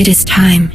It is time.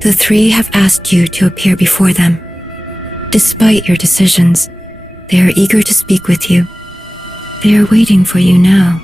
The three have asked you to appear before them. Despite your decisions, they are eager to speak with you. They are waiting for you now.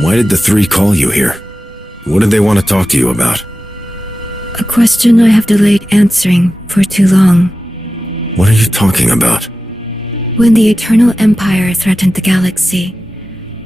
Why did the three call you here? What did they want to talk to you about? A question I have delayed answering for too long. What are you talking about? When the Eternal Empire threatened the galaxy,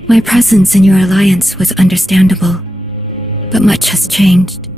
my presence in your alliance was understandable. But much has changed.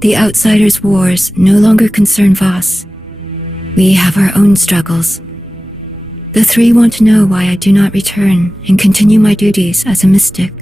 The Outsiders' wars no longer concern Voss. We have our own struggles. The three want to know why I do not return and continue my duties as a mystic.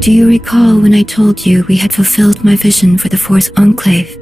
Do you recall when I told you we had fulfilled my vision for the Force Enclave?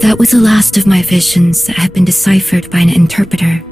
That was the last of my visions that had been deciphered by an interpreter,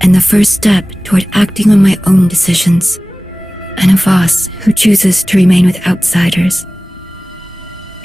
and the first step toward acting on my own decisions, and a Voss who chooses to remain with outsiders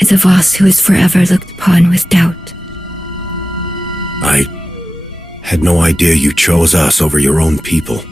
is a Voss who is forever looked upon with doubt. I had no idea you chose us over your own people.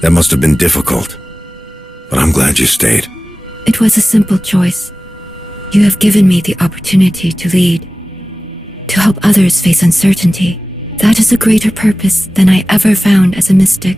That must have been difficult, but I'm glad you stayed. It was a simple choice. You have given me the opportunity to lead, to help others face uncertainty. That is a greater purpose than I ever found as a mystic.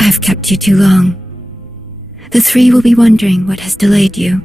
I have kept you too long. The three will be wondering what has delayed you.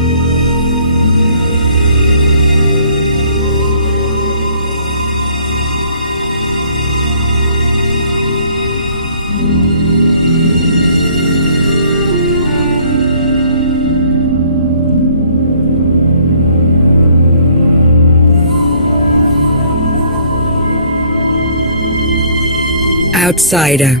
Outsider,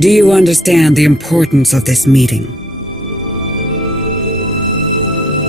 do you understand the importance of this meeting?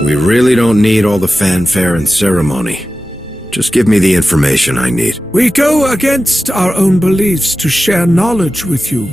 We really don't need all the fanfare and ceremony. Just give me the information I need. We go against our own beliefs to share knowledge with you.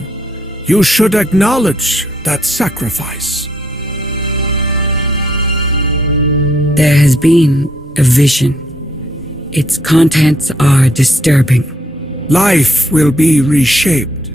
You should acknowledge that sacrifice. There has been a vision. Its contents are disturbing. Life will be reshaped.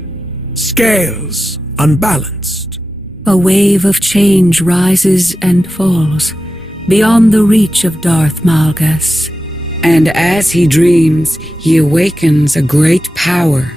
Scales unbalanced. A wave of change rises and falls, beyond the reach of Darth Malgus. And as he dreams, he awakens a great power,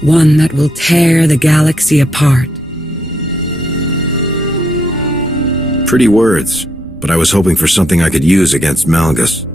one that will tear the galaxy apart. Pretty words, but I was hoping for something I could use against Malgus.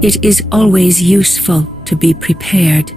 It is always useful to be prepared.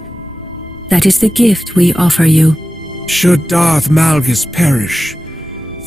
That is the gift we offer you. Should Darth Malgus perish,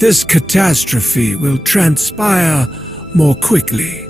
this catastrophe will transpire more quickly.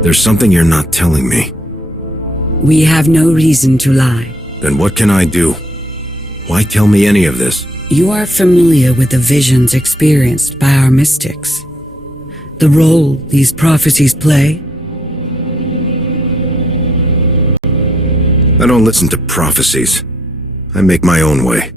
There's something you're not telling me. We have no reason to lie. Then what can I do? Why tell me any of this? You are familiar with the visions experienced by our mystics. The role these prophecies play? I don't listen to prophecies. I make my own way.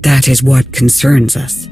That is what concerns us.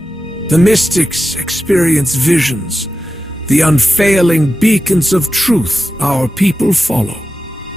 The mystics experience visions, the unfailing beacons of truth our people follow.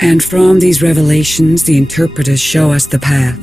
And from these revelations, the interpreters show us the path,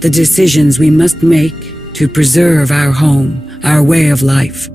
the decisions we must make to preserve our home, our way of life.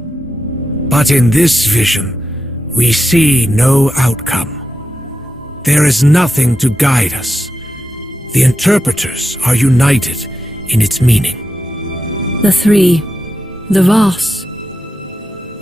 But in this vision, we see no outcome. There is nothing to guide us. The interpreters are united in its meaning. The three, the Voss.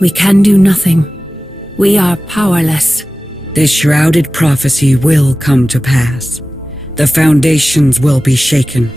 We can do nothing. We are powerless. This shrouded prophecy will come to pass. The foundations will be shaken,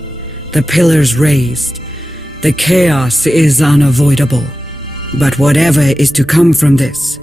the pillars raised. The chaos is unavoidable. But whatever is to come from this,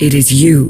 it is you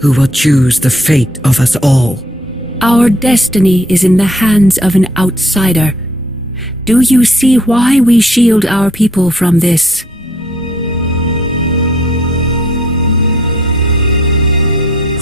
who will choose the fate of us all. Our destiny is in the hands of an outsider. Do you see why we shield our people from this?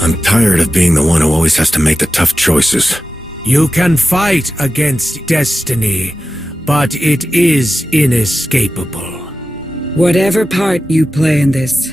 I'm tired of being the one who always has to make the tough choices. You can fight against destiny, but it is inescapable. Whatever part you play in this,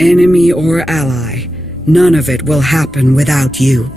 enemy or ally, none of it will happen without you.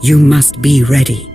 You must be ready.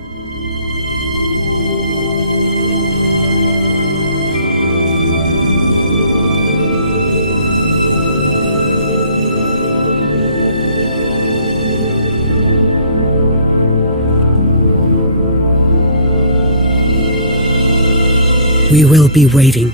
We will be waiting.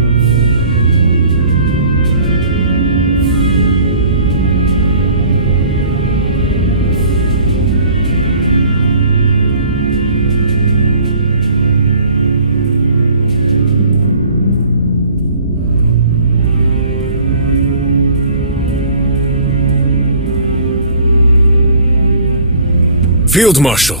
Field Marshal.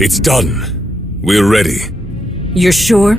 It's done. We're ready. You're sure?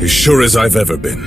As sure as I've ever been.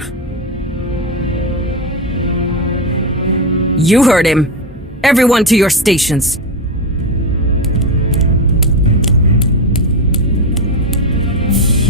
You heard him. Everyone to your stations.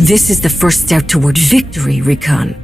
This is the first step toward victory, Rikan.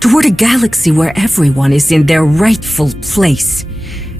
Toward a galaxy where everyone is in their rightful place.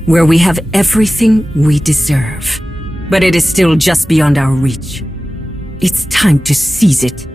Where we have everything we deserve. But it is still just beyond our reach. It's time to seize it.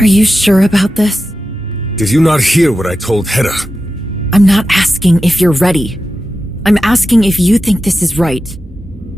Are you sure about this? Did you not hear what I told Hedda? I'm not asking if you're ready. I'm asking if you think this is right.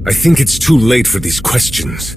I think it's too late for these questions.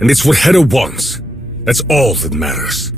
And it's what Hedda wants. That's all that matters.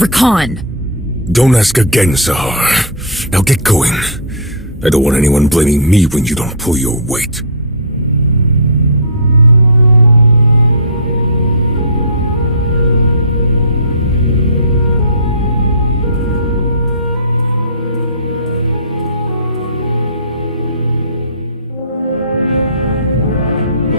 Rakan! Don't ask again, Sahar. Now get going. I don't want anyone blaming me when you don't pull your weight.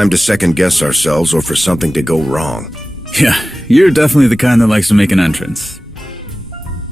time to second-guess ourselves or for something to go wrong. Yeah, you're definitely the kind that likes to make an entrance.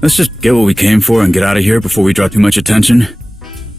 Let's just get what we came for and get out of here before we draw too much attention.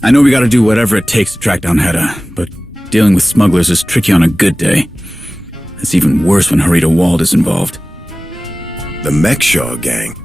I know we gotta do whatever it takes to track down Hedda, but dealing with smugglers is tricky on a good day. It's even worse when Harita Wald is involved. The Mechshaw gang?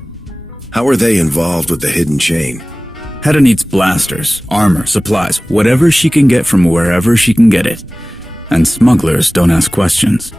How are they involved with the Hidden Chain? Hedda needs blasters, armor, supplies, whatever she can get from wherever she can get it. And smugglers don't ask questions.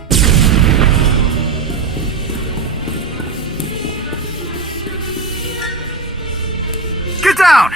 Get down!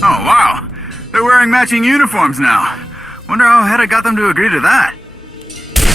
Oh, wow. They're wearing matching uniforms now. Wonder how Hedda got them to agree to that.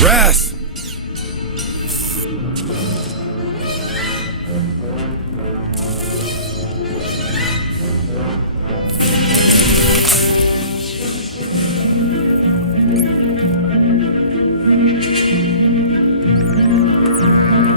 Wrath!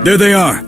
There they are.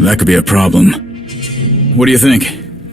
That could be a problem. What do you think?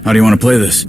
How do you want to play this?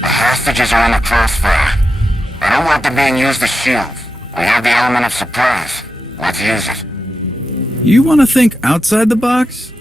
The hostages are in the crossfire. I don't want them being used as shields. We have the element of surprise. Let's use it. You want to think outside the box?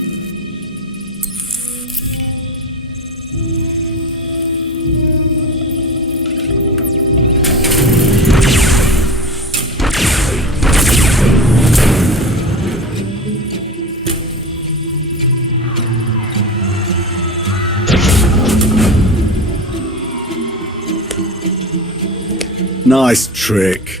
Nice trick.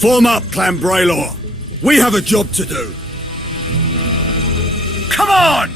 Form up, Clan Braylor. We have a job to do. Come on!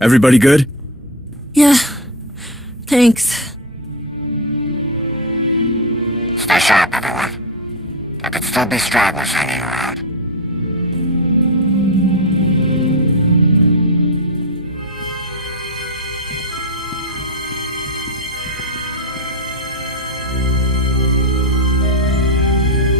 Everybody good? Yeah. Thanks. Stay sharp, everyone. There could still be stragglers hanging around.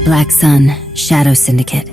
Black Sun, Shadow Syndicate.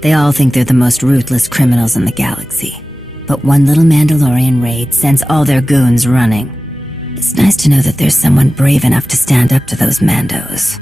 They all think they're the most ruthless criminals in the galaxy. But one little Mandalorian raid sends all their goons running. It's nice to know that there's someone brave enough to stand up to those Mandos.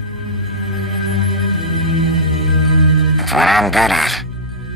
That's what I'm good at.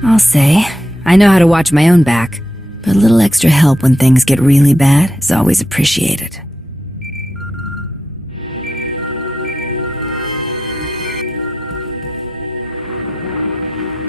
I'll say, I know how to watch my own back, but a little extra help when things get really bad is always appreciated.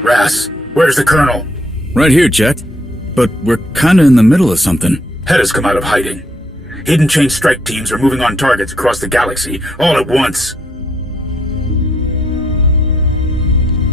Ras, where's the Colonel? Right here, Jet. But we're kinda in the middle of something. Hedda's come out of hiding. Hidden Chain strike teams are moving on targets across the galaxy, all at once.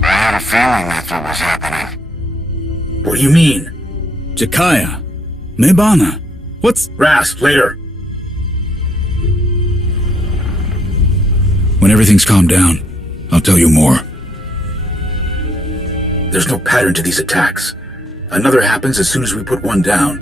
I had a feeling that's what was happening. What do you mean? Jakaya. Mebana. What's... Ras, later. When everything's calmed down, I'll tell you more. There's no pattern to these attacks. Another happens as soon as we put one down.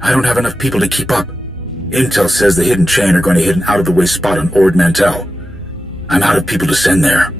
I don't have enough people to keep up. Intel says the Hidden Chain are going to hit an out-of-the-way spot on Ord Mantell. I'm out of people to send there.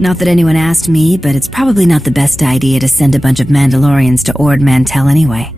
Not that anyone asked me, but it's probably not the best idea to send a bunch of Mandalorians to Ord Mantell anyway.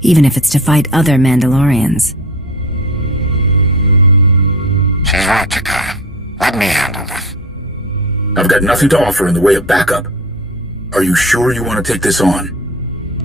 Even if it's to fight other Mandalorians. She's right, Jakaya. Let me handle this. I've got nothing to offer in the way of backup. Are you sure you want to take this on?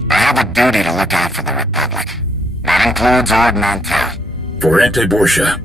I have a duty to look out for the Republic. That includes Ord Mantell. For Borsha.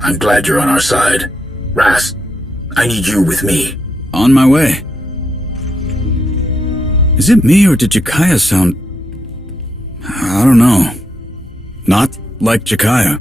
I'm glad you're on our side. Ras, I need you with me. On my way. Is it me or did Jakaya sound... I don't know. Not like Jakaya.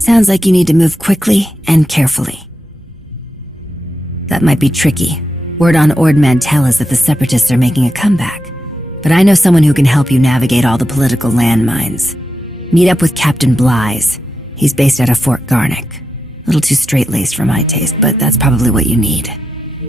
Sounds like you need to move quickly and carefully. That might be tricky. Word on Ord Mantell is that the Separatists are making a comeback. But I know someone who can help you navigate all the political landmines. Meet up with Captain Blythe. He's based out of Fort Garnick. A little too straight-laced for my taste, but that's probably what you need.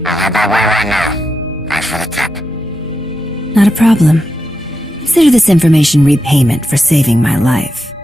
I'll head that way right now. Thanks for the tip. Not a problem. Consider this information repayment for saving my life.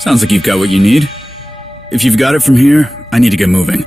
Sounds like you've got what you need. If you've got it from here, I need to get moving.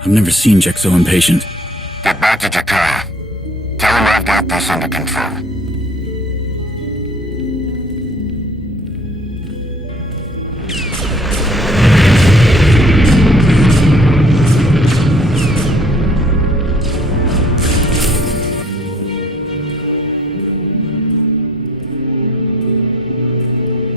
I've never seen Jack so impatient. Get back to Jakara. Tell him I've got this under control.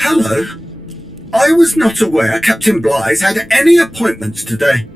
Hello. I was not aware Captain Blythe had any appointments today.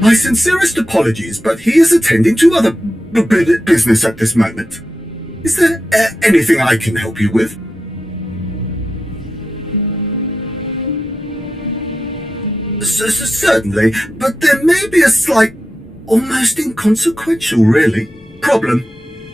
My sincerest apologies, but he is attending to other business at this moment. Is there anything I can help you with? Certainly, but there may be a slight, almost inconsequential really, problem.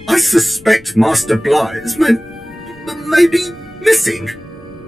I suspect Master Blythe may be missing.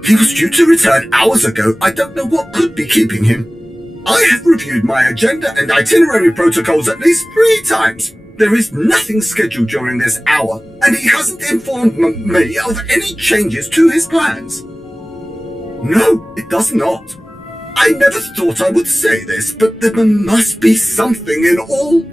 He was due to return hours ago. I don't know what could be keeping him. I have reviewed my agenda and itinerary protocols at least 3 times. There is nothing scheduled during this hour, and he hasn't informed me of any changes to his plans. No, it does not. I never thought I would say this, but there must be something in all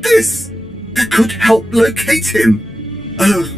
this that could help locate him. Oh,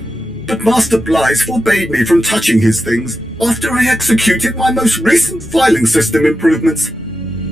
but Master Blythe forbade me from touching his things after I executed my most recent filing system improvements.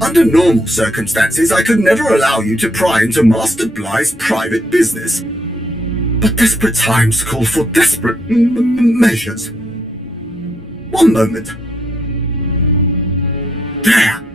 Under normal circumstances, I could never allow you to pry into Master Blythe's private business. But desperate times call for desperate measures. One moment. There!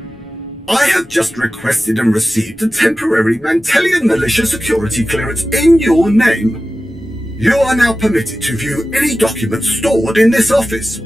I have just requested and received a temporary Mantellian militia security clearance in your name. You are now permitted to view any documents stored in this office.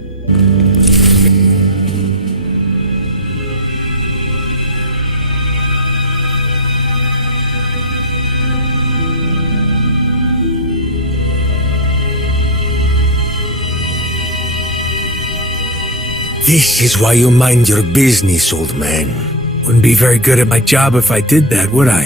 This is why you mind your business, old man. Wouldn't be very good at my job if I did that, would I?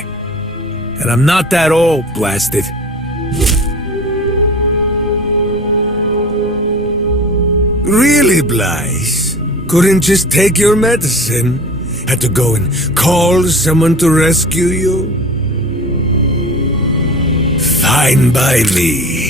And I'm not that old, blasted. Really, Blythe? Couldn't just take your medicine? Had to go and call someone to rescue you? Fine by me.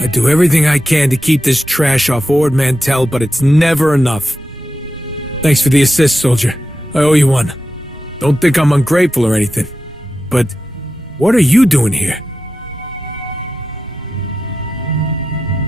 I do everything I can to keep this trash off Ord Mantell, but it's never enough. Thanks for the assist, soldier. I owe you one. Don't think I'm ungrateful or anything. But what are you doing here?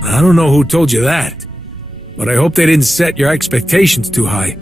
I don't know who told you that, but I hope they didn't set your expectations too high.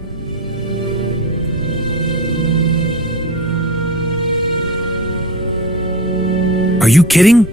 Are you kidding?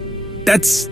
That's...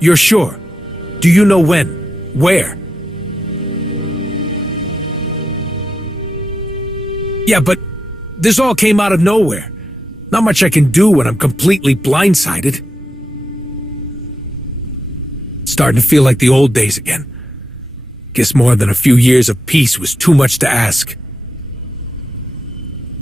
You're sure? Do you know when? Where? Yeah, but this all came out of nowhere. Not much I can do when I'm completely blindsided. Starting to feel like the old days again. Guess more than a few years of peace was too much to ask.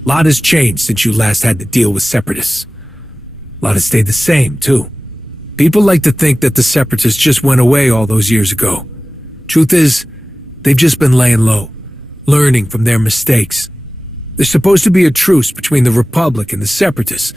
Lot has changed since you last had to deal with Separatists. Lot has stayed the same, too. People like to think that the Separatists just went away all those years ago. Truth is, they've just been laying low, learning from their mistakes. There's supposed to be a truce between the Republic and the Separatists.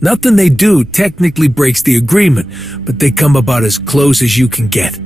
Nothing they do technically breaks the agreement, but they come about as close as you can get.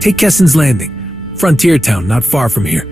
Take Kessen's Landing, frontier town not far from here.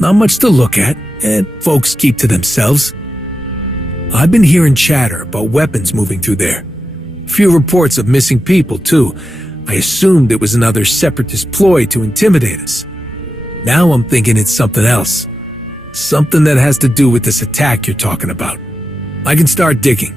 Not much to look at, and folks keep to themselves. I've been hearing chatter about weapons moving through there. Few reports of missing people, too. I assumed it was another Separatist ploy to intimidate us. Now I'm thinking it's something else. Something that has to do with this attack you're talking about. I can start digging,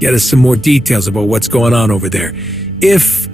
get us some more details about what's going on over there, if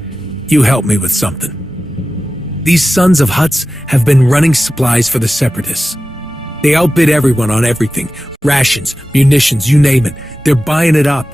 you help me with something. These Sons of Hutts have been running supplies for the Separatists. They outbid everyone on everything. Rations, munitions, you name it. They're buying it up.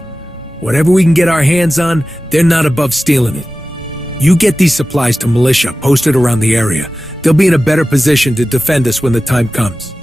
Whatever we can get our hands on, they're not above stealing it. You get these supplies to militia posted around the area. They'll be in a better position to defend us when the time comes.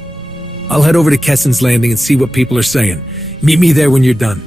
I'll head over to Kessen's Landing and see what people are saying. Meet me there when you're done.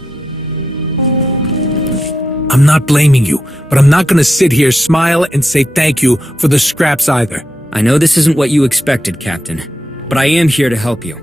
I'm not blaming you, but I'm not gonna sit here, smile, and say thank you for the scraps either. I know this isn't what you expected, Captain, but I am here to help you.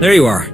There you are.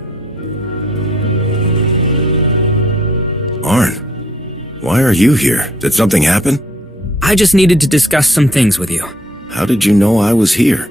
Arn, why are you here? Did something happen? I just needed to discuss some things with you. How did you know I was here?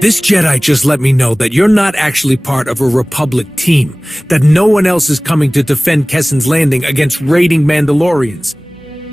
This Jedi just let me know that you're not actually part of a Republic team, that no one else is coming to defend Kessen's Landing against raiding Mandalorians.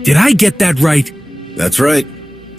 Did I get that right? That's right.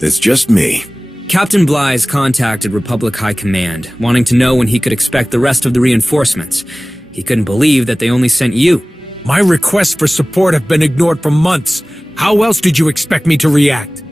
It's just me. Captain Bly's contacted Republic High Command, wanting to know when he could expect the rest of the reinforcements. He couldn't believe that they only sent you. My requests for support have been ignored for months. How else did you expect me to react?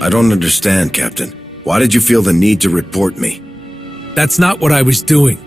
I don't understand, Captain. Why did you feel the need to report me? That's not what I was doing.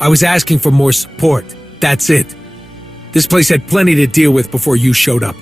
I was asking for more support. That's it. This place had plenty to deal with before you showed up.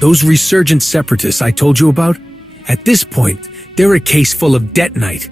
Those resurgent separatists I told you about? At this point, they're a case full of detonite.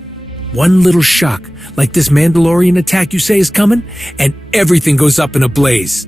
One little shock, like this Mandalorian attack you say is coming, and everything goes up in a blaze.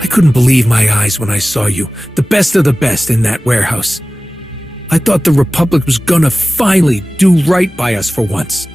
I couldn't believe my eyes when I saw you, the best of the best in that warehouse. I thought the Republic was gonna finally do right by us for once.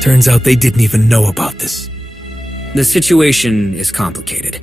Turns out they didn't even know about this. The situation is complicated.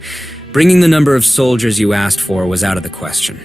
Bringing the number of soldiers you asked for was out of the question.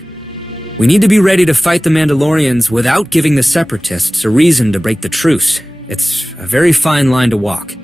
We need to be ready to fight the Mandalorians without giving the Separatists a reason to break the truce. It's a very fine line to walk.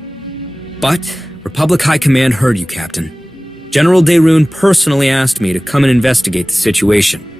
But Republic High Command heard you, Captain. General Daerun personally asked me to come and investigate the situation,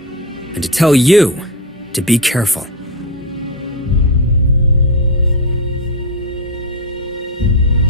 and to tell you to be careful.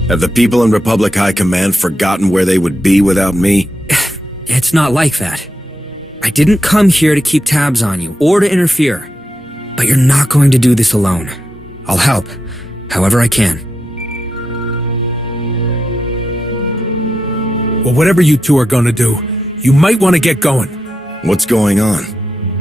Have the people in Republic High Command forgotten where they would be without me? It's not like that. I didn't come here to keep tabs on you or to interfere. But you're not going to do this alone. I'll help, however I can. Well, whatever you two are gonna do, you might want to get going. What's going on?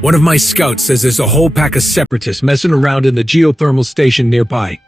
One of my scouts says there's a whole pack of separatists messing around in the geothermal station nearby.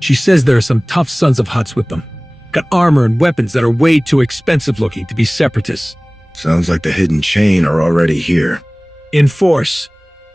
She says there are some tough sons of Hutts with them. Got armor and weapons that are way too expensive looking to be separatists. Sounds like the Hidden Chain are already here. In force.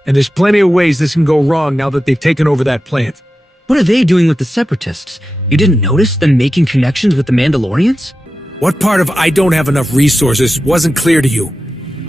And there's plenty of ways this can go wrong now that they've taken over that plant. What are they doing with the Separatists? You didn't notice them making connections with the Mandalorians? What part of I don't have enough resources wasn't clear to you?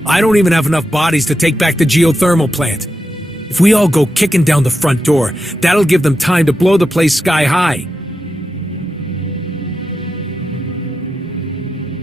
I don't even have enough bodies to take back the geothermal plant. If we all go kicking down the front door, that'll give them time to blow the place sky high.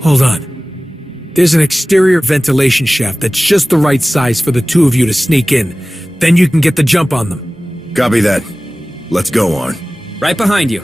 Hold on. There's an exterior ventilation shaft that's just the right size for the two of you to sneak in. Then you can get the jump on them. Copy that. Let's go, Arn. Right behind you.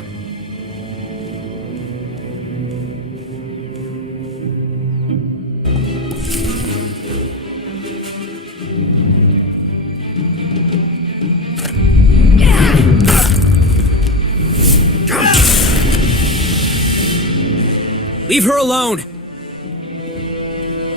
Leave her alone!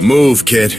Move, kid.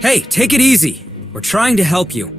Hey, take it easy. We're trying to help you.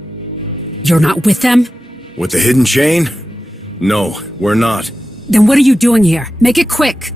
You're not with them? With the Hidden Chain? No, we're not. Then what are you doing here? Make it quick.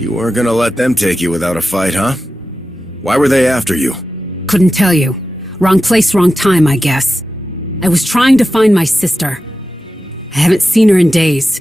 You weren't gonna let them take you without a fight, huh? Why were they after you? Couldn't tell you. Wrong place, wrong time, I guess. I was trying to find my sister. I haven't seen her in days.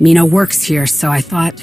Mina works here, so I thought...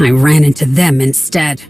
I ran into them instead.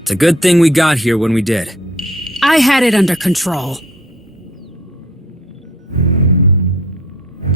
It's a good thing we got here when we did. I had it under control.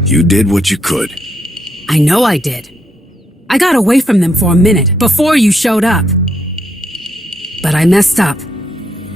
You did what you could. I know I did. I got away from them for a minute, before you showed up. But I messed up.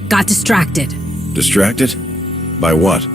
Got distracted. Distracted? By what?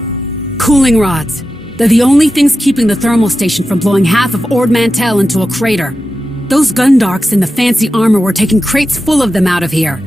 Cooling rods. They're the only things keeping the thermal station from blowing half of Ord Mantell into a crater. Those Gundarks in the fancy armor were taking crates full of them out of here.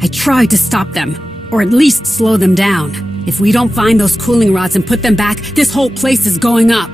I tried to stop them, or at least slow them down. If we don't find those cooling rods and put them back, this whole place is going up.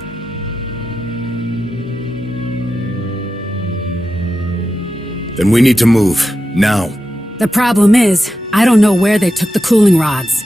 Then we need to move, now. The problem is, I don't know where they took the cooling rods.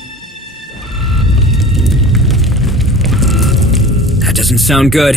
That doesn't sound good.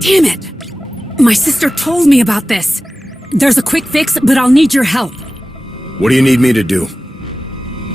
Damn it! My sister told me about this. There's a quick fix, but I'll need your help. What do you need me to do?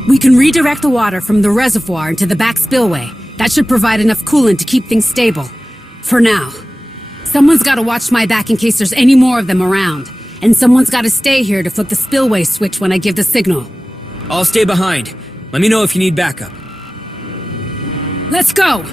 We can redirect the water from the reservoir into the back spillway. That should provide enough coolant to keep things stable. For now. Someone's gotta watch my back in case there's any more of them around. And someone's gotta stay here to flip the spillway switch when I give the signal. I'll stay behind. Let me know if you need backup. Let's go!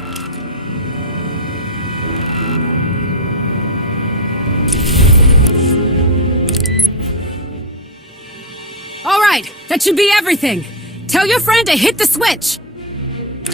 All right, that should be everything. Tell your friend to hit the switch.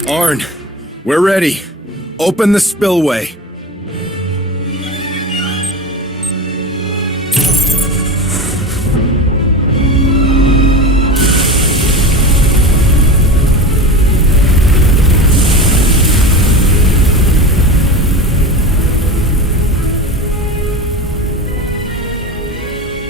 Arn, we're ready. Open the spillway.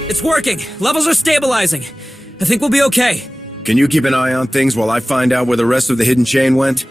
It's working. Levels are stabilizing. I think we'll be okay. Can you keep an eye on things while I find out where the rest of the hidden chain went?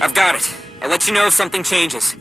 I've got it. I'll let you know if something changes.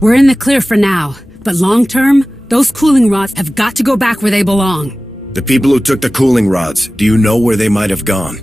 We're in the clear for now, but long term, those cooling rods have got to go back where they belong. The people who took the cooling rods, do you know where they might have gone?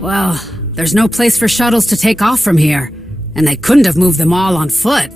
Well, there's no place for shuttles to take off from here, and they couldn't have moved them all on foot.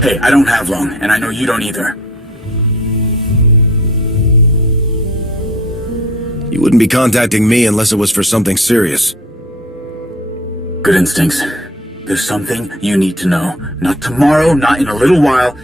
Hey, I don't have long, and I know you don't either. You wouldn't be contacting me unless it was for something serious. Good instincts. There's something you need to know. Not tomorrow, not in a little while.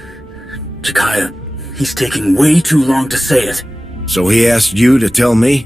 Jakaya, he's taking way too long to say it. So he asked you to tell me?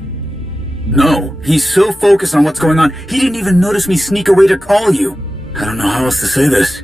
No, he's so focused on what's going on, he didn't even notice me sneak away to call you. I don't know how else to say this.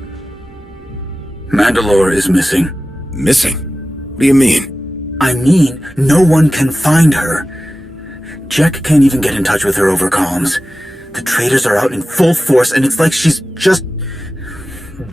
Mandalore is missing. Missing? What do you mean? I mean, no one can find her. Jack can't even get in touch with her over comms. The traitors are out in full force, and it's like she's just...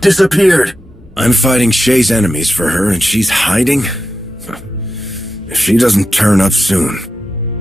disappeared. I'm fighting Shay's enemies for her, and she's hiding? If she doesn't turn up soon...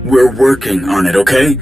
We're working on it, okay?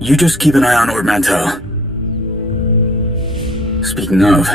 You just keep an eye on Ord Mantell. Speaking of,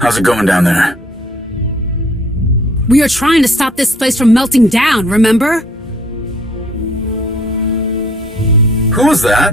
how's it going down there? We are trying to stop this place from melting down, remember? Who was that?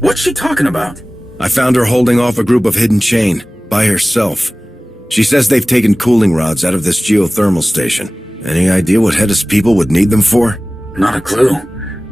What's she talking about? I found her holding off a group of Hidden Chain, by herself. She says they've taken cooling rods out of this geothermal station. Any idea what Hedda's people would need them for? Not a clue.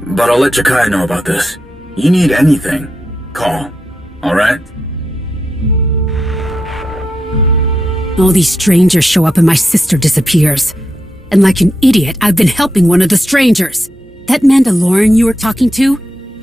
But I'll let Jakaya know about this. You need anything, call. Alright? All these strangers show up and my sister disappears. And like an idiot, I've been helping one of the strangers. That Mandalorian you were talking to?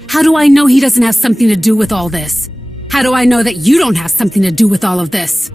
How do I know he doesn't have something to do with all this? How do I know that you don't have something to do with all of this?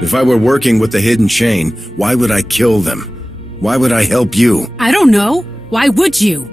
If I were working with the Hidden Chain, why would I kill them? Why would I help you? I don't know. Why would you?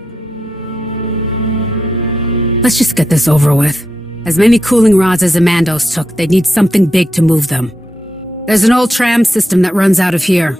Let's just get this over with. As many cooling rods as the Mandos took, they'd need something big to move them. There's an old tram system that runs out of here.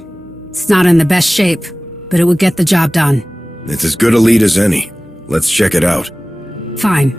It's not in the best shape, but it would get the job done. It's as good a lead as any. Let's check it out. Fine.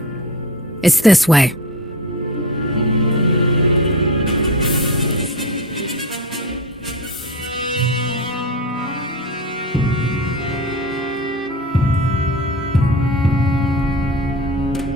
It's this way.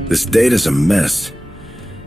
This data's a mess,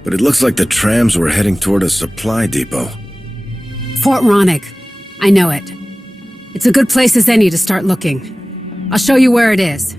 but it looks like the trams were heading toward a supply depot. Fort Ronick. I know it. It's a good place as any to start looking. I'll show you where it is.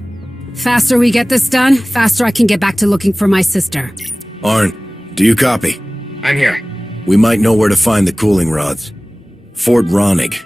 Faster we get this done, faster I can get back to looking for my sister. Arn, do you copy? I'm here. We might know where to find the cooling rods. Fort Ronick.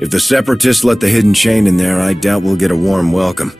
If the Separatists let the Hidden Chain in there, I doubt we'll get a warm welcome.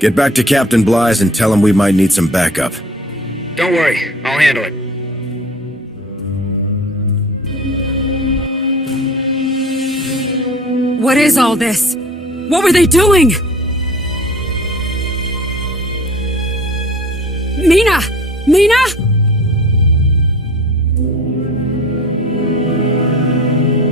Get back to Captain Blythe and tell him we might need some backup. Don't worry, I'll handle it. What is all this? What were they doing? Mina! Mina!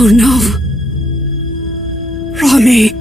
Oh no. Rami.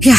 Yeah,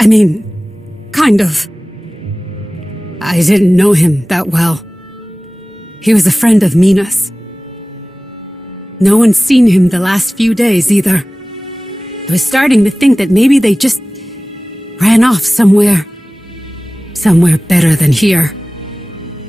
I mean, kind of. I didn't know him that well. He was a friend of Mina's. No one's seen him the last few days either. I was starting to think that maybe they just ran off somewhere. Somewhere better than here.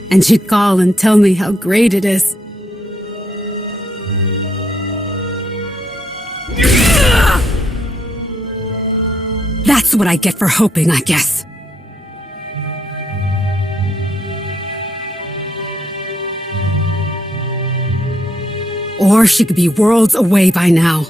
And she'd call and tell me how great it is. That's what I get for hoping, I guess. Or she could be worlds away by now.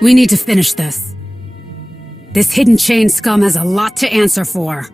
We need to finish this. This Hidden Chain scum has a lot to answer for.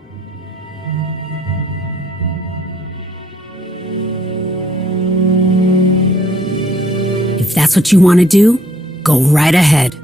If that's what you want to do, go right ahead.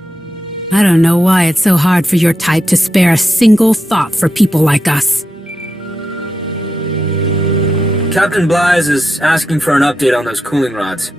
I don't know why it's so hard for your type to spare a single thought for people like us. Captain Blythe is asking for an update on those cooling rods.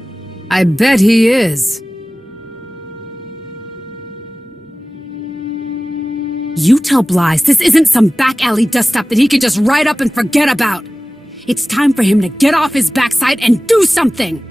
I bet he is. You tell Blythe this isn't some back alley dust-up that he can just ride up and forget about. It's time for him to get off his backside and do something!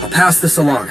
I'll pass this along.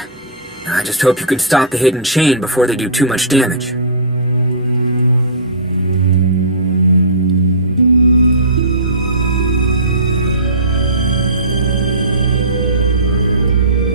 I just hope you can stop the Hidden Chain before they do too much damage.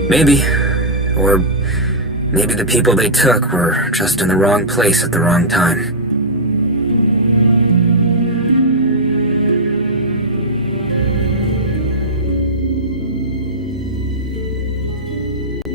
Maybe. Or maybe the people they took were just in the wrong place at the wrong time.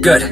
Good.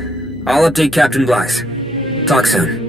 I'll update Captain Blythe. Talk soon.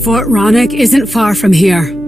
Fort Ronick isn't far from here.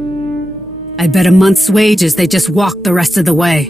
I bet a month's wages they just walked the rest of the way.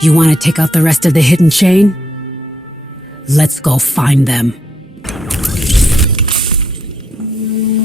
You want to take out the rest of the Hidden Chain? Let's go find them.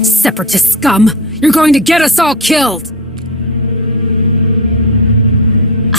Separatist scum! You're going to get us all killed!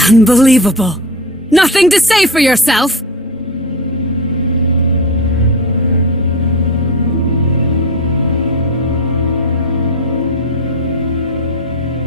Unbelievable. Nothing to say for yourself?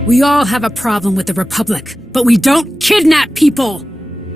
We all have a problem with the Republic, but we don't kidnap people!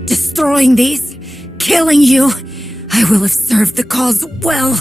Destroying these, killing you, I will have served the cause well.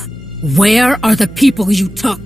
Where are the people you took?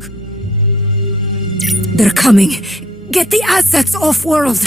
They're coming. Get the assets off-world.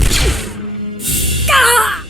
Ah!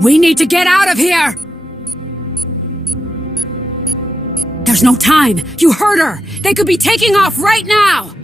We need to get out of here! There's no time! You heard her! They could be taking off right now!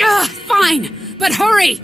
Ugh, fine, but hurry!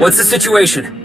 What's the situation?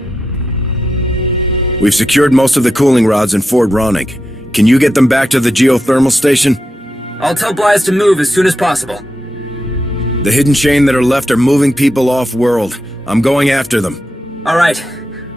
We've secured most of the cooling rods in Fort Ronick. Can you get them back to the geothermal station? I'll tell Blythe to move as soon as possible. The Hidden Chain that are left are moving people off-world. I'm going after them. All right.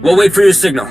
We'll wait for your signal.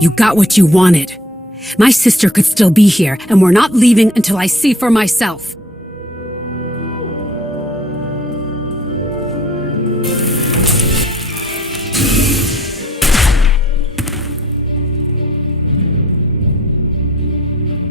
You got what you wanted. My sister could still be here, and we're not leaving until I see for myself.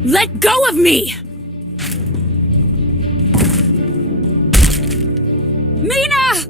Let go of me! Mina!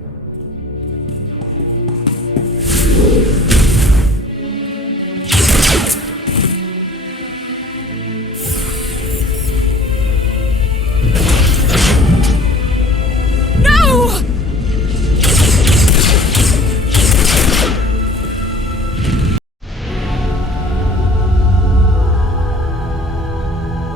No!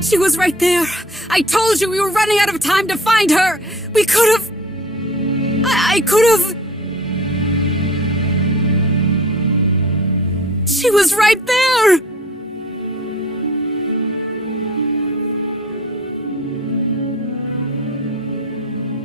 She was right there. I told you we were running out of time to find her. We could have... I could have... She was right there!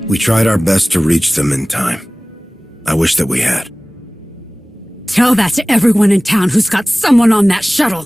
We tried our best to reach them in time. I wish that we had. Tell that to everyone in town who's got someone on that shuttle.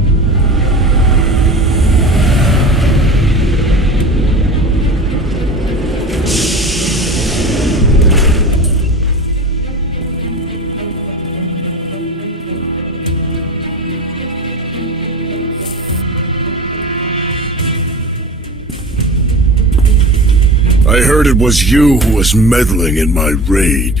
I heard it was you who was meddling in my raid.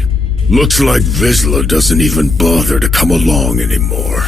Looks like Vizsla doesn't even bother to come along anymore.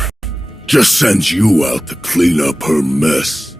Just sends you out to clean up her mess.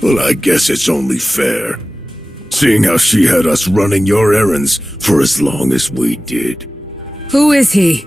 Well, I guess it's only fair, seeing how she had us running your errands for as long as we did. Who is he?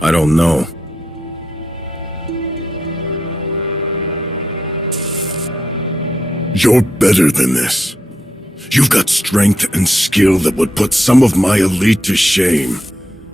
I don't know. You're better than this. You've got strength and skill that would put some of my elite to shame.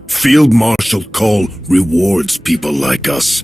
Field Marshal Cole rewards people like us.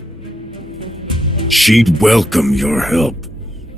She'd welcome your help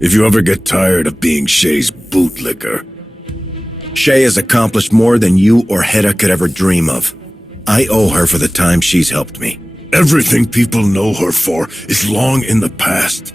if you ever get tired of being Shay's bootlicker. Shay has accomplished more than you or Hedda could ever dream of. I owe her for the time she's helped me. Everything people know her for is long in the past.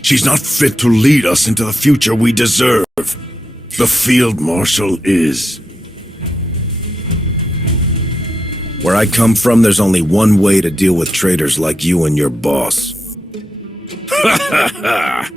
She's not fit to lead us into the future we deserve. The Field Marshal is. Where I come from, there's only one way to deal with traitors like you and your boss. Ha ha ha!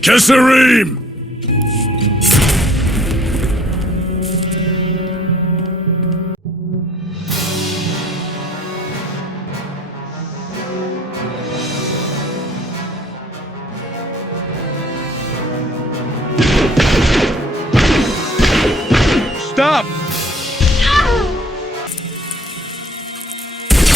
Kesserim! Stop!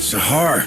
Sahar!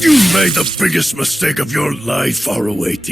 You made the biggest mistake of your life, ROAT.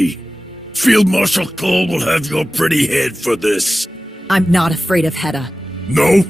Field Marshal Cole will have your pretty head for this. I'm not afraid of Hedda. No?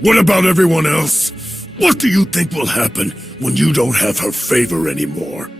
What about everyone else? What do you think will happen when you don't have her favor anymore?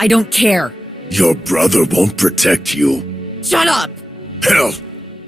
I don't care. Your brother won't protect you. Shut up! Hell,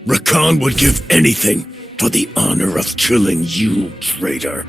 Rakan would give anything for the honor of killing you, traitor.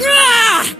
Ah!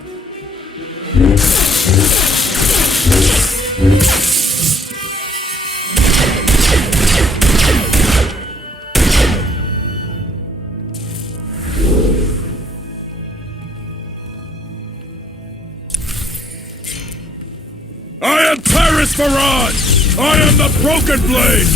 I am Tyrus Farad! I am the Broken Blade!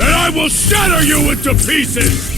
And I will shatter you into pieces!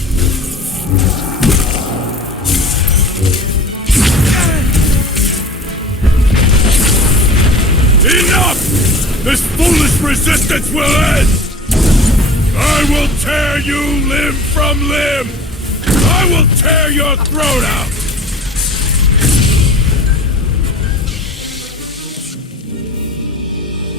Enough! This foolish resistance will end! I will tear you limb from limb! I will tear your throat out!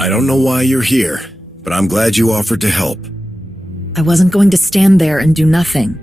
I don't know why you're here, but I'm glad you offered to help. I wasn't going to stand there and do nothing.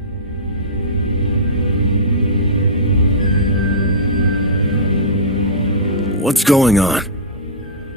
What's going on?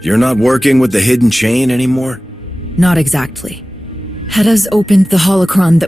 You're not working with the Hidden Chain anymore? Not exactly. Hedda's opened the holocron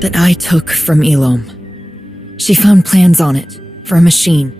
that I took from Elom. She found plans on it, for a machine.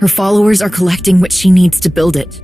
Her followers are collecting what she needs to build it.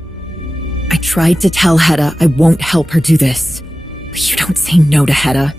I tried to tell Hedda I won't help her do this. But you don't say no to Hedda.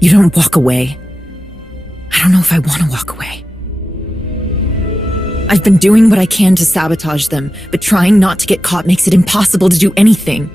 You don't walk away. I don't know if I want to walk away. I've been doing what I can to sabotage them, but trying not to get caught makes it impossible to do anything.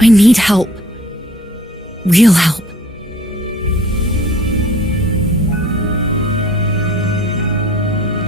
I need help. Real help.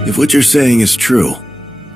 If what you're saying is true,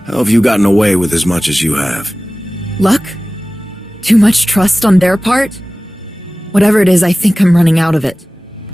how have you gotten away with as much as you have? Luck? Too much trust on their part? Whatever it is, I think I'm running out of it.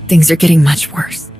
Things are getting much worse.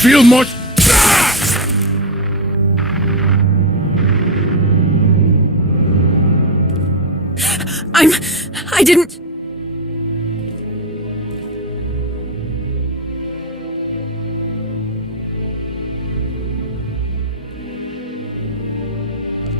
Feel much... I didn't...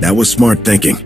That was smart thinking.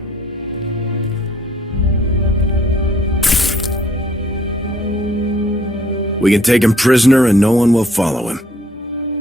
We can take him prisoner and no one will follow him.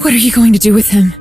What are you going to do with him?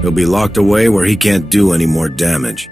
He'll be locked away where he can't do any more damage.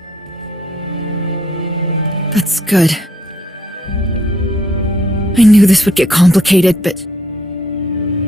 That's good. I knew this would get complicated, but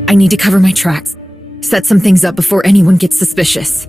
I need to cover my tracks. Set some things up before anyone gets suspicious.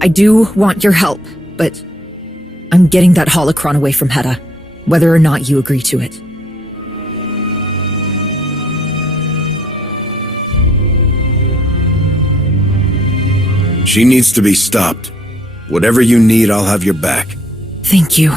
I do want your help, but I'm getting that holocron away from Hedda, whether or not you agree to it. She needs to be stopped. Whatever you need, I'll have your back. Thank you.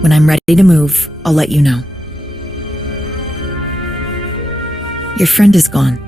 When I'm ready to move, I'll let you know. Your friend is gone.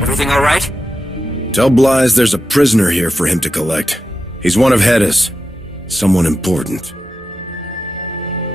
Everything all right? Tell Blythe there's a prisoner here for him to collect. He's one of Hedda's. Someone important.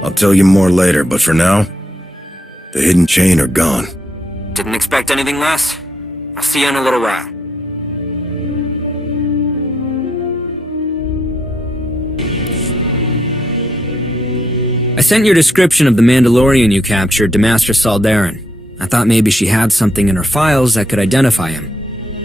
I'll tell you more later, but for now, the Hidden Chain are gone. Didn't expect anything less. I'll see you in a little while. I sent your description of the Mandalorian you captured to Master Saldarin. I thought maybe she had something in her files that could identify him.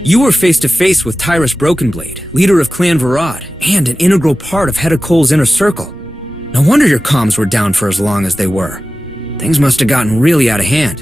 You were face to face with Tyrus Brokenblade, leader of Clan Varad, and an integral part of Hedda Cole's inner circle. No wonder your comms were down for as long as they were. Things must have gotten really out of hand.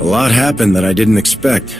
A lot happened that I didn't expect.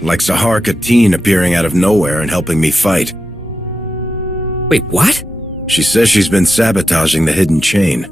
Like Sahar Kateen appearing out of nowhere and helping me fight. Wait, what? She says she's been sabotaging the Hidden Chain,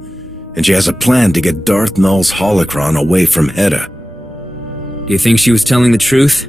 and she has a plan to get Darth Null's holocron away from Hedda. Do you think she was telling the truth?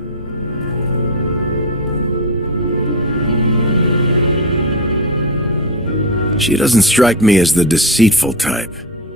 She doesn't strike me as the deceitful type,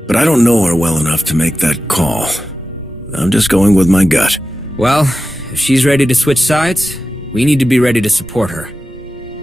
but I don't know her well enough to make that call. I'm just going with my gut. Well, if she's ready to switch sides, we need to be ready to support her.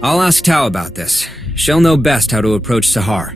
I'll ask Tao about this. She'll know best how to approach Sahar.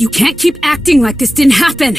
You can't keep acting like this didn't happen!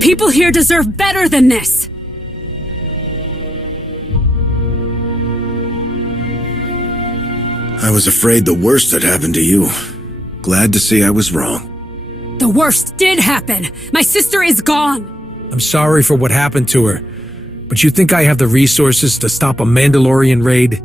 People here deserve better than this! I was afraid the worst had happened to you. Glad to see I was wrong. The worst did happen! My sister is gone! I'm sorry for what happened to her. But you think I have the resources to stop a Mandalorian raid?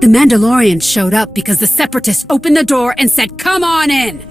The Mandalorians showed up because the Separatists opened the door and said, "Come on in!"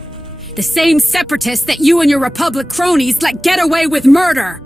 The same Separatists that you and your Republic cronies let get away with murder!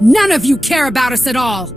None of you care about us at all!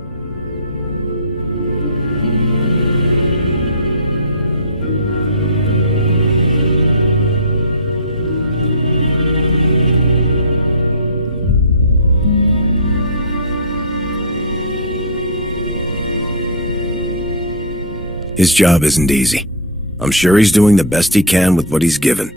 His job isn't easy. I'm sure he's doing the best he can with what he's given.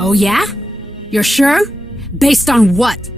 Oh yeah? You're sure? Based on what?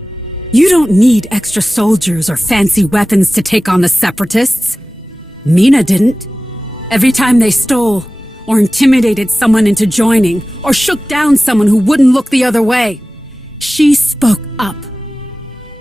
You don't need extra soldiers or fancy weapons to take on the Separatists. Mina didn't. Every time they stole, or intimidated someone into joining, or shook down someone who wouldn't look the other way, she spoke up.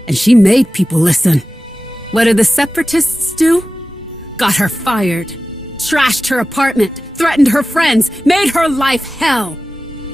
And she made people listen. What did the Separatists do? Got her fired. Trashed her apartment, threatened her friends, made her life hell.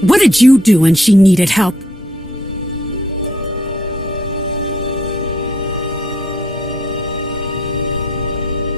What did you do when she needed help?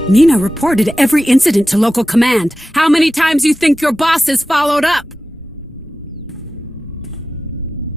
Mina reported every incident to local command. How many times you think your bosses followed up?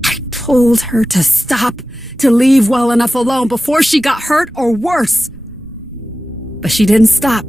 I told her to stop, to leave well enough alone before she got hurt or worse. But she didn't stop.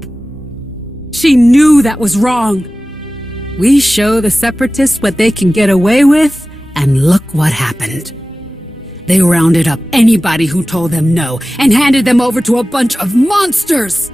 She knew that was wrong. We show the Separatists what they can get away with, and look what happened. They rounded up anybody who told them no, and handed them over to a bunch of monsters!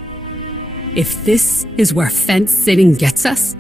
If this is where fence-sitting gets us,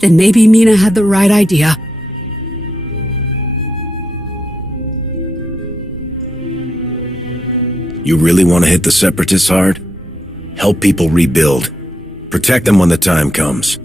then maybe Mina had the right idea. You really want to hit the Separatists hard? Help people rebuild. Protect them when the time comes.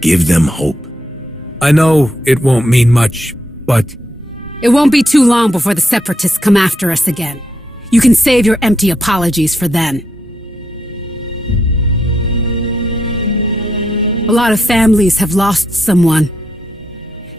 Give them hope. I know it won't mean much, but... It won't be too long before the Separatists come after us again. You can save your empty apologies for then. A lot of families have lost someone.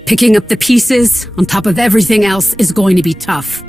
Picking up the pieces on top of everything else is going to be tough.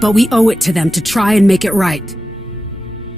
But we owe it to them to try and make it right.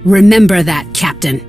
Remember that, Captain.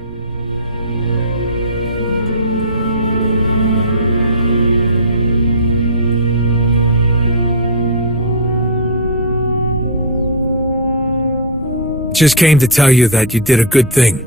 Just came to tell you that you did a good thing,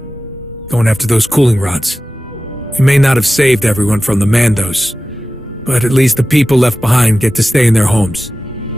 going after those cooling rods. We may not have saved everyone from the Mandos, but at least the people left behind get to stay in their homes.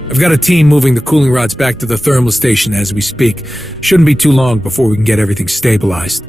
I've got a team moving the cooling rods back to the thermal station as we speak. Shouldn't be too long before we can get everything stabilized.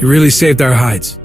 You really saved our hides.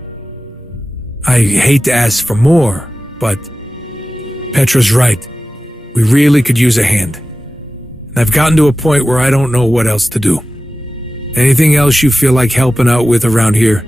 I hate to ask for more, but Petra's right. We really could use a hand. And I've gotten to a point where I don't know what else to do. Anything else you feel like helping out with around here,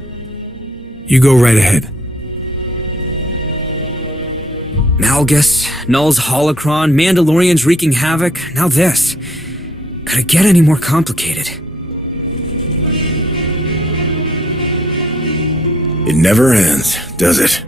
you go right ahead. Malgus, Null's holocron, Mandalorians wreaking havoc, now this. Could it get any more complicated? It never ends, does it?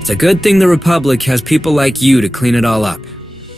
It's a good thing the Republic has people like you to clean it all up.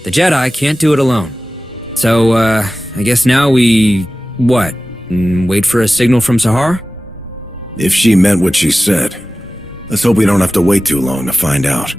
The Jedi can't do it alone. So, I guess now we... what? Wait for a signal from Sahar? If she meant what she said, let's hope we don't have to wait too long to find out.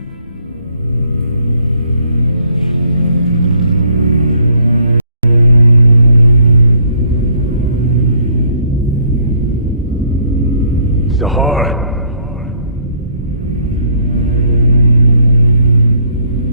Sahar!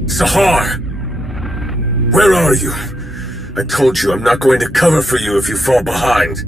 Sahar! Where are you? I told you I'm not going to cover for you if you fall behind.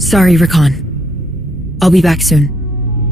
Sorry, Rakan. I'll be back soon.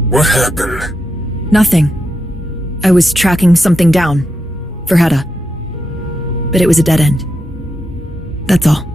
What happened? Nothing. I was tracking something down. For Hedda. But it was a dead end. That's all.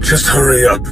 Just hurry up.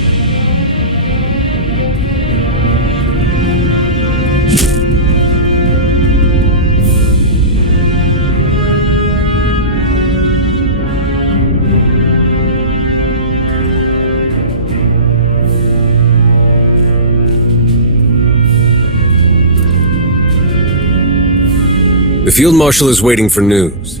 The Field Marshal is waiting for news.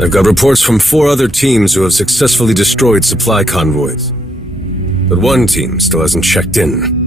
I've got reports from 4 other teams who have successfully destroyed supply convoys. But one team still hasn't checked in.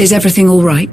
Is everything all right?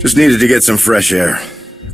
Just needed to get some fresh air.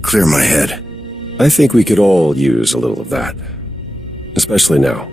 Clear my head. I think we could all use a little of that. Especially now.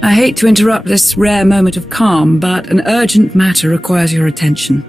I hate to interrupt this rare moment of calm, but an urgent matter requires your attention.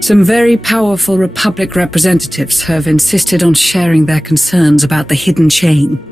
Some very powerful Republic representatives have insisted on sharing their concerns about the Hidden Chain.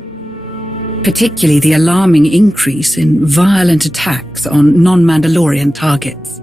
Particularly the alarming increase in violent attacks on non-Mandalorian targets.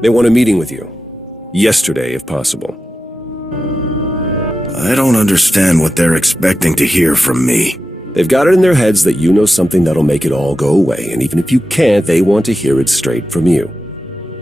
They want a meeting with you. Yesterday, if possible. I don't understand what they're expecting to hear from me. They've got it in their heads that you know something that'll make it all go away, and even if you can't, they want to hear it straight from you.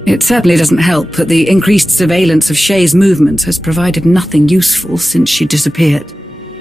It certainly doesn't help that the increased surveillance of Shay's movements has provided nothing useful since she disappeared.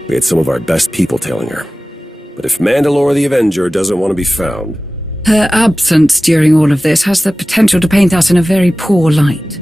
We had some of our best people tailing her. But if Mandalore the Avenger doesn't want to be found... Her absence during all of this has the potential to paint us in a very poor light.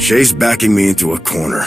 Shay's backing me into a corner.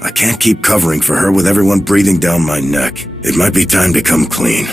I can't keep covering for her with everyone breathing down my neck. It might be time to come clean.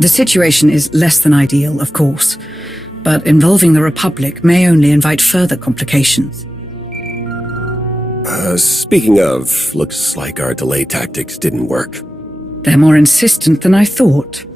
The situation is less than ideal, of course, but involving the Republic may only invite further complications. Speaking of, looks like our delay tactics didn't work. They're more insistent than I thought.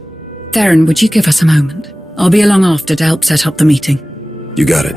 Theron, would you give us a moment? I'll be along after to help set up the meeting. You got it.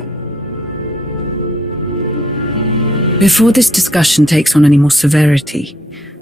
Before this discussion takes on any more severity,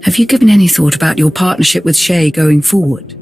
have you given any thought about your partnership with Shay going forward?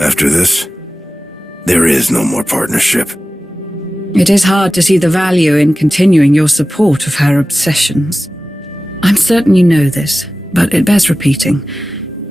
After this, there is no more partnership. It is hard to see the value in continuing your support of her obsessions. I'm certain you know this, but it bears repeating.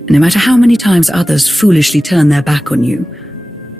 No matter how many times others foolishly turn their back on you,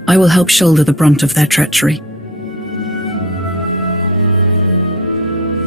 I will help shoulder the brunt of their treachery.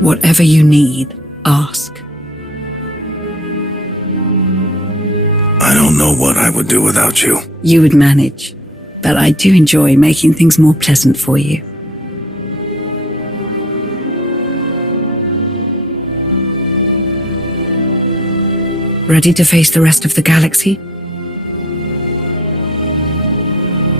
Whatever you need, ask. I don't know what I would do without you. You would manage, but I do enjoy making things more pleasant for you. Ready to face the rest of the galaxy?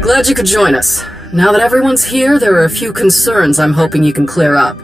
Glad you could join us. Now that everyone's here, there are a few concerns I'm hoping you can clear up.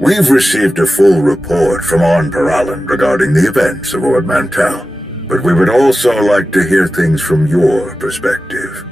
We've received a full report from Ord Mantell regarding the events of Ord Mantell, but we would also like to hear things from your perspective.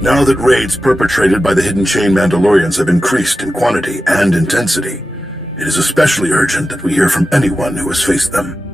Now that raids perpetrated by the Hidden Chain Mandalorians have increased in quantity and intensity, it is especially urgent that we hear from anyone who has faced them.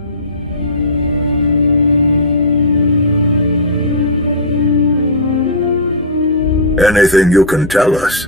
Anything you can tell us?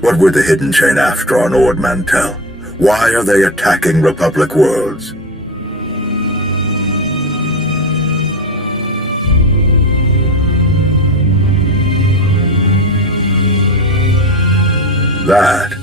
What were the Hidden Chain after on Ord Mantell? Why are they attacking Republic worlds? That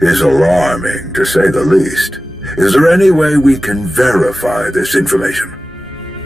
is alarming, to say the least. Is there any way we can verify this information?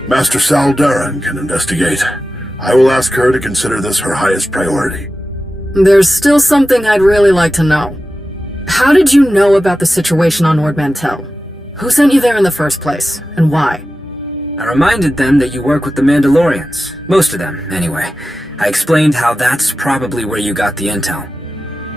Master Saldaran can investigate. I will ask her to consider this her highest priority. There's still something I'd really like to know. How did you know about the situation on Ord Mantell? Who sent you there in the first place, and why? I reminded them that you work with the Mandalorians. Most of them, anyway. I explained how that's probably where you got the intel.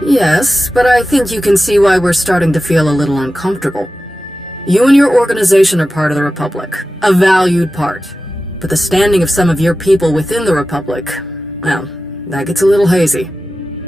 Yes, but I think you can see why we're starting to feel a little uncomfortable. You and your organization are part of the Republic, a valued part. But the standing of some of your people within the Republic, well, that gets a little hazy.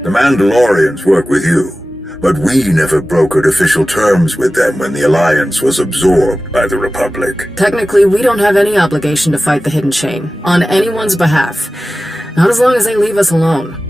The Mandalorians work with you, but we never brokered official terms with them when the Alliance was absorbed by the Republic. Technically, we don't have any obligation to fight the Hidden Chain, on anyone's behalf. Not as long as they leave us alone.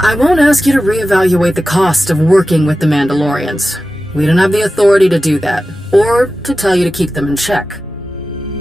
I won't ask you to reevaluate the cost of working with the Mandalorians. We don't have the authority to do that, or to tell you to keep them in check.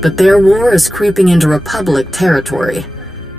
But their war is creeping into Republic territory.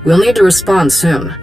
We'll need to respond soon.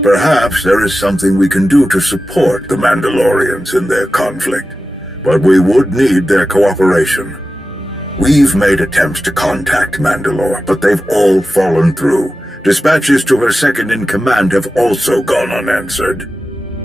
Perhaps there is something we can do to support the Mandalorians in their conflict, but we would need their cooperation. We've made attempts to contact Mandalore, but they've all fallen through. Dispatches to her second-in-command have also gone unanswered.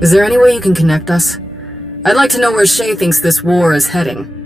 Is there any way you can connect us? I'd like to know where Shay thinks this war is heading.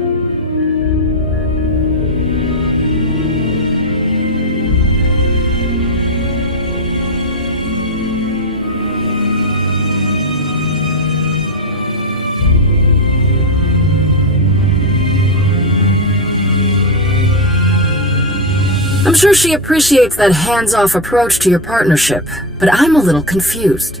I'm sure she appreciates that hands-off approach to your partnership, but I'm a little confused.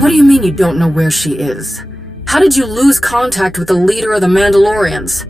What do you mean you don't know where she is? How did you lose contact with the leader of the Mandalorians?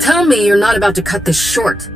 Tell me you're not about to cut this short.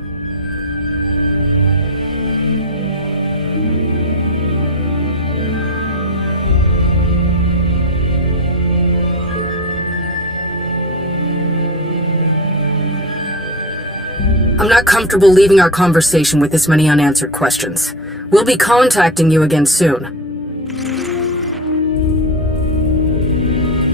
I'm not comfortable leaving our conversation with this many unanswered questions. We'll be contacting you again soon.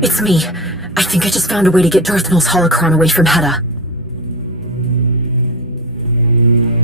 It's me. I think I just found a way to get Darth Maul's holocron away from Hedda.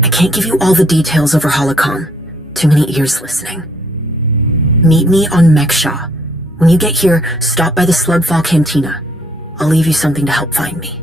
I can't give you all the details over holocron. Too many ears listening. Meet me on Meksha. When you get here, stop by the Slugfall Cantina. I'll leave you something to help find me.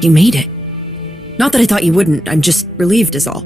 You made it. Not that I thought you wouldn't, I'm just relieved is all.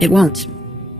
It won't.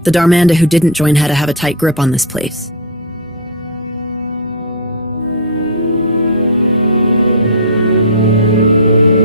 The Darmanda who didn't join Hedda have a tight grip on this place.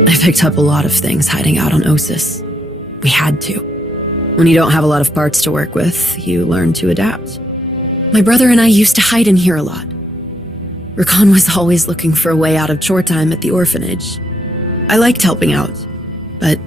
I picked up a lot of things hiding out on Ossus. We had to. When you don't have a lot of parts to work with, you learn to adapt. My brother and I used to hide in here a lot. Rakan was always looking for a way out of chore time at the orphanage. I liked helping out, but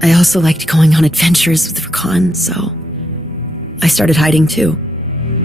I also liked going on adventures with Rakan, so I started hiding too.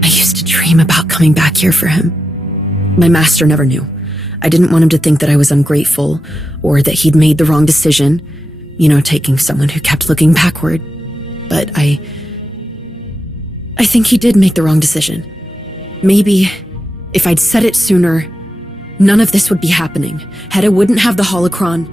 I used to dream about coming back here for him. My master never knew. I didn't want him to think that I was ungrateful or that he'd made the wrong decision, taking someone who kept looking backward. But I think he did make the wrong decision. Maybe if I'd said it sooner, none of this would be happening. Hedda wouldn't have the holocron.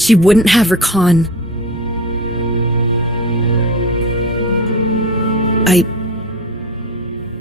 She wouldn't have Rakan.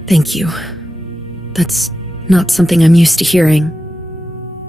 Thank you. That's not something I'm used to hearing,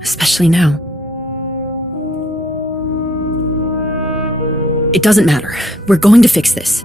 especially now. It doesn't matter. We're going to fix this.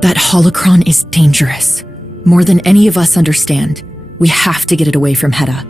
That holocron is dangerous. More than any of us understand. We have to get it away from Hedda.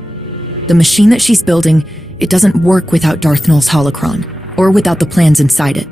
The machine that she's building, it doesn't work without Darth Nul's holocron, or without the plans inside it.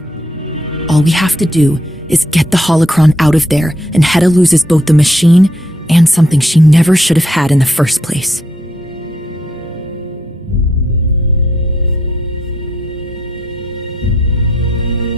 All we have to do is get the holocron out of there, and Hedda loses both the machine and something she never should have had in the first place.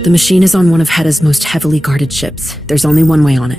The machine is on one of Hedda's most heavily guarded ships. There's only one way on it.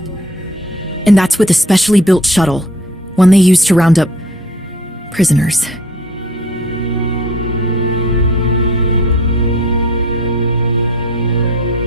And that's with a specially built shuttle, one they use to round up prisoners.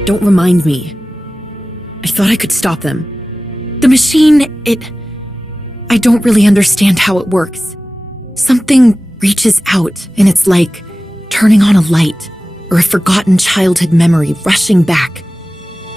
Don't remind me. I thought I could stop them. The machine, I don't really understand how it works. Something reaches out, and it's like turning on a light, or a forgotten childhood memory rushing back.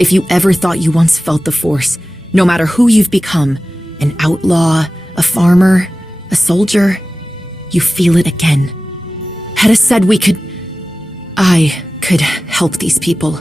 If you ever thought you once felt the Force, no matter who you've become, an outlaw, a farmer, a soldier, you feel it again. Hedda said I could help these people.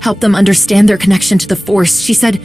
Help them understand their connection to the Force. She said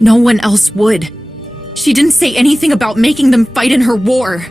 no one else would. She didn't say anything about making them fight in her war.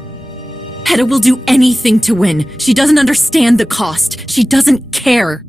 Hedda will do anything to win. She doesn't understand the cost. She doesn't care.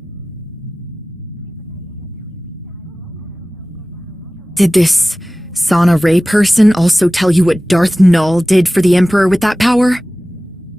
Did this Sana Ray person also tell you what Darth Null did for the Emperor with that power?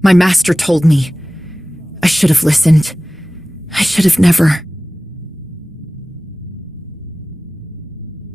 My master told me. I should have listened. I should have never.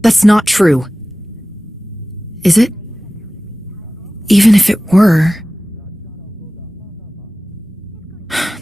That's not true. Is it? Even if it were...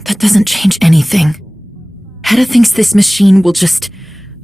That doesn't change anything. Hedda thinks this machine will just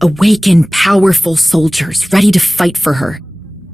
awaken powerful soldiers ready to fight for her.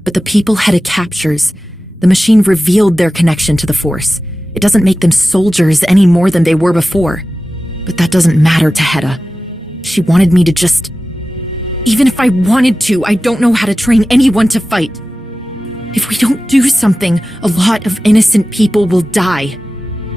But the people Hedda captures, the machine revealed their connection to the Force. It doesn't make them soldiers any more than they were before. But that doesn't matter to Hedda. She wanted me to just... Even if I wanted to, I don't know how to train anyone to fight. If we don't do something, a lot of innocent people will die.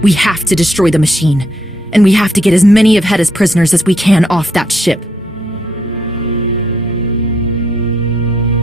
We have to destroy the machine, and we have to get as many of Hedda's prisoners as we can off that ship.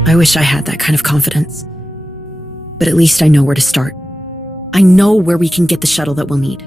I wish I had that kind of confidence. But at least I know where to start. I know where we can get the shuttle that we'll need.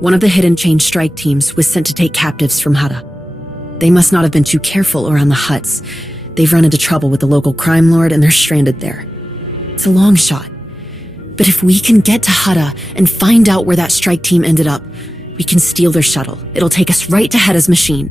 One of the Hidden Chain strike teams was sent to take captives from Hedda. They must not have been too careful around the huts. They've run into trouble with the local crime lord and they're stranded there. It's a long shot. But if we can get to Hedda and find out where that strike team ended up, we can steal their shuttle. It'll take us right to Hedda's machine.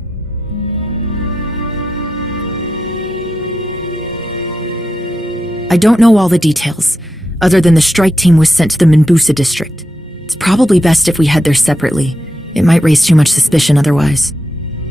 I don't know all the details, other than the strike team was sent to the Minbusa district. It's probably best if we head there separately. It might raise too much suspicion otherwise.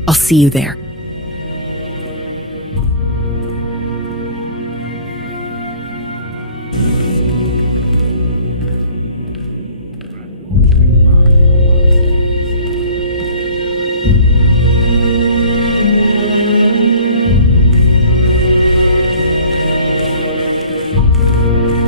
I'll see you there.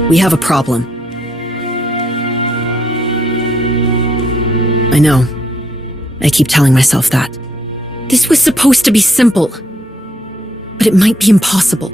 We have a problem. I know. I keep telling myself that. This was supposed to be simple. But it might be impossible.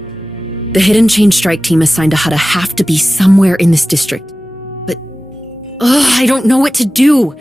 The Hidden Chain strike team assigned to Hedda have to be somewhere in this district. But, I don't know what to do.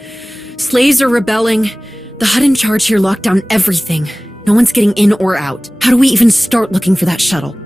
Slaves are rebelling. The Hut in charge here locked down everything. No one's getting in or out. How do we even start looking for that shuttle?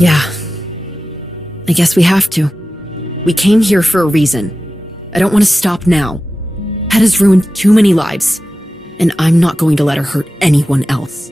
Yeah. I guess we have to. We came here for a reason. I don't want to stop now. Hedda's ruined too many lives, and I'm not going to let her hurt anyone else.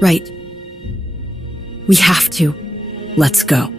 Right. We have to. Let's go.